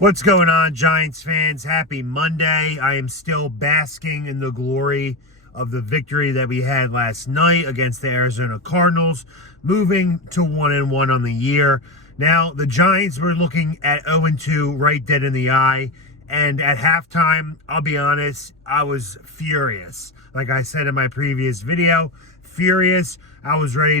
What's going on, Giants fans? Happy Monday. I am still basking in the glory of the victory that we had last night against the Arizona Cardinals, moving to 1-1 on the year. Now, the Giants were looking at 0-2 right dead in the eye, and at halftime, I'll be honest, I was furious. Like I said in my previous video, furious. I was ready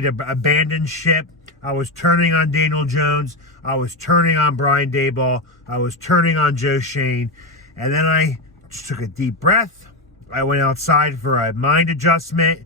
to abandon ship. I was turning on Daniel Jones. I was turning on Brian Daboll. I was turning on Joe Shane. And then I just took a deep breath. I went outside for a mind adjustment.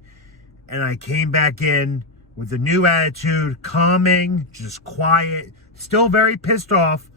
And I came back in with a new attitude, calming, just quiet. Still very pissed off,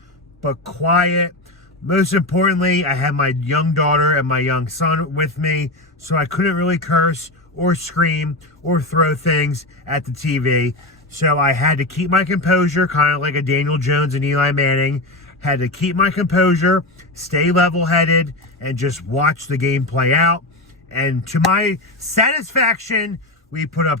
but quiet. Most importantly, I had my young daughter and my young son with me, so I couldn't really curse or scream or throw things at the TV. So I had to keep my composure, kind of like a Daniel Jones and Eli Manning. Had to keep my composure, stay level-headed, and just watch the game play out. And to my satisfaction, we put up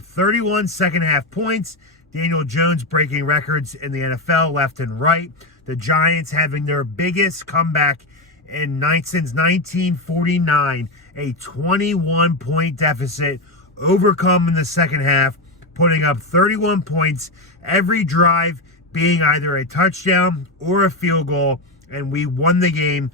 31 second-half points. Daniel Jones breaking records in the NFL left and right. The Giants having their biggest comeback since 1949. A 21-point deficit overcome in the second half, putting up 31 points, every drive being either a touchdown or a field goal, and we won the game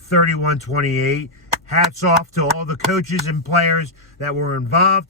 31-28. Hats off to all the coaches and players that were involved.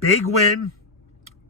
Big win,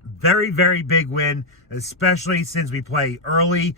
very, very big win, especially since we play early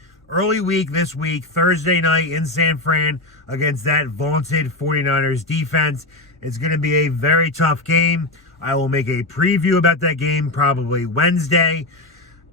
week this week, Thursday night in San Fran against that vaunted 49ers defense. It's going to be a very tough game. I will make a preview about that game probably Wednesday.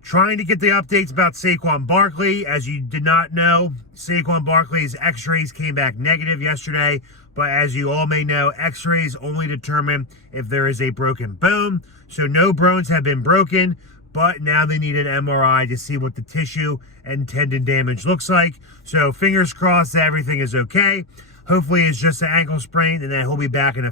Trying to get the updates about Saquon Barkley. As you did not know, Saquon Barkley's x-rays came back negative yesterday. But as you all may know, x-rays only determine if there is a broken bone. So no bones have been broken, but now they need an MRI to see what the tissue and tendon damage looks like. So fingers crossed that everything is okay. Hopefully it's just an ankle sprain and that he'll be back in a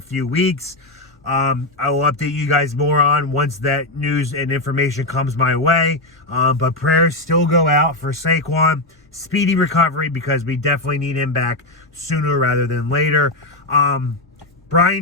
few weeks. I will update you guys more on once that news and information comes my way. But prayers still go out for Saquon. Speedy recovery, because we definitely need him back sooner rather than later. Brian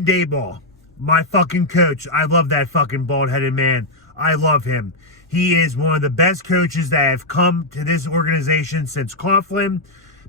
Daboll, my fucking coach. I love that fucking bald-headed man. I love him. He is one of the best coaches that have come to this organization since Coughlin.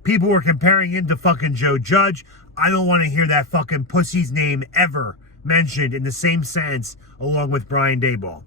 People were comparing him to fucking Joe Judge. I don't want to hear that fucking pussy's name ever mentioned in the same sentence along with Brian Daboll.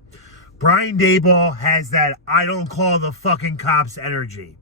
Brian Daboll has that I don't call the fucking cops energy.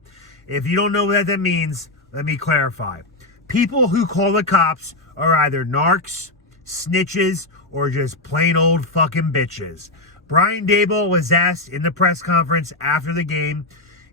If you don't know what that means, let me clarify. People who call the cops are either narcs, snitches, or just plain old fucking bitches. Brian Daboll was asked in the press conference after the game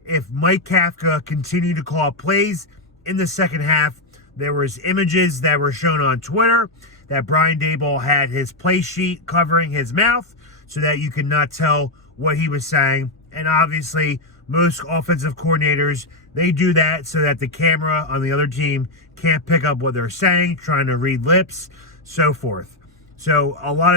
if Mike Kafka continued to call plays in the second half. There was images that were shown on Twitter that Brian Daboll had his play sheet covering his mouth so that you could not tell what he was saying. And obviously, most offensive coordinators, they do that so that the camera on the other team can't pick up what they're saying, trying to read lips, so forth. So a lot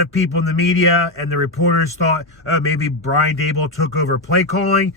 of people in the media and the reporters thought, oh, maybe Brian Daboll took over play calling.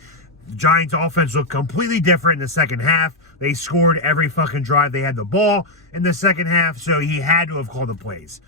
The Giants offense looked completely different in the second half. They scored every fucking drive they had the ball in the second half, so he had to have called the plays.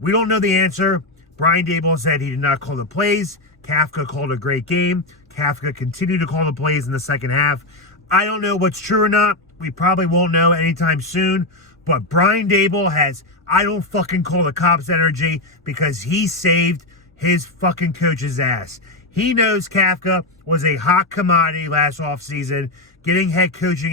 We don't know the answer. Brian Daboll said he did not call the plays. Kafka called a great game. Kafka continued to call the plays in the second half. I don't know what's true or not. We probably won't know anytime soon. But Brian Daboll has I don't fucking call the cops energy because he saved his fucking coach's ass. He knows Kafka was a hot commodity last offseason, getting head coaching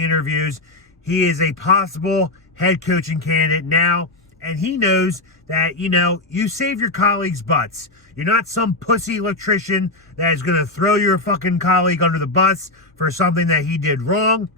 interviews. He is a possible head coaching candidate now, and he knows that, you save your colleagues' butts. You're not some pussy electrician that is going to throw your fucking colleague under the bus for something that he did wrong.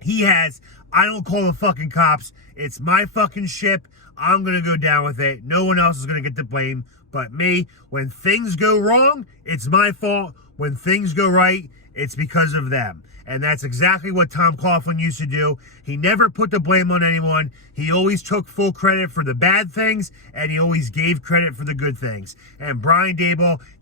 He has, I don't call the fucking cops. It's my fucking ship. I'm going to go down with it. No one else is going to get the blame but me. When things go wrong, it's my fault. When things go right, it's because of them. And that's exactly what Tom Coughlin used to do. He never put the blame on anyone. He always took full credit for the bad things, and he always gave credit for the good things. And Brian Daboll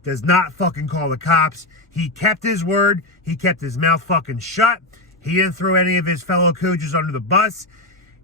does not fucking call the cops. He kept his word. He kept his mouth fucking shut. He didn't throw any of his fellow coaches under the bus.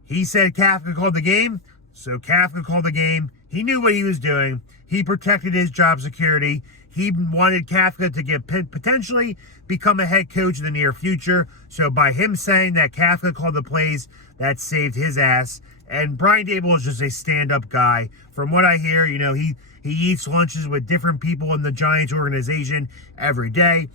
He said Kafka called the game, so Kafka called the game. He knew what he was doing. He protected his job security. He wanted Kafka to get potentially become a head coach in the near future. So by him saying that Kafka called the plays, that saved his ass. And Brian Daboll is just a stand-up guy. From what I hear, he eats lunches with different people in the Giants organization every day.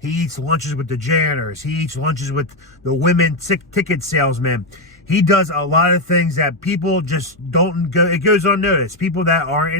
He eats lunches with the janitors. He eats lunches with the women ticket salesmen. He does a lot of things that people just don't go. It goes unnoticed. People that are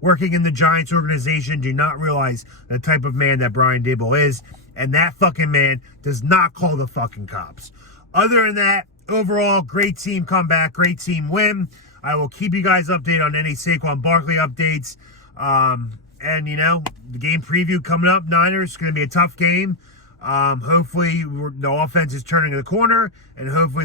working in the Giants organization do not realize the type of man that Brian Daboll is. And that fucking man does not call the fucking cops. Other than that, overall, great team comeback, great team win. I will keep you guys updated on any Saquon Barkley updates. And the game preview coming up, Niners, it's going to be a tough game. Hopefully the offense is turning the corner, and hopefully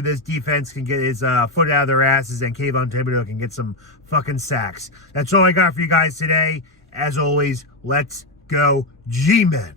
this defense can get his foot out of their asses, and Kayvon Thibodeau can get some fucking sacks. That's all I got for you guys today. As always, let's go G-Men.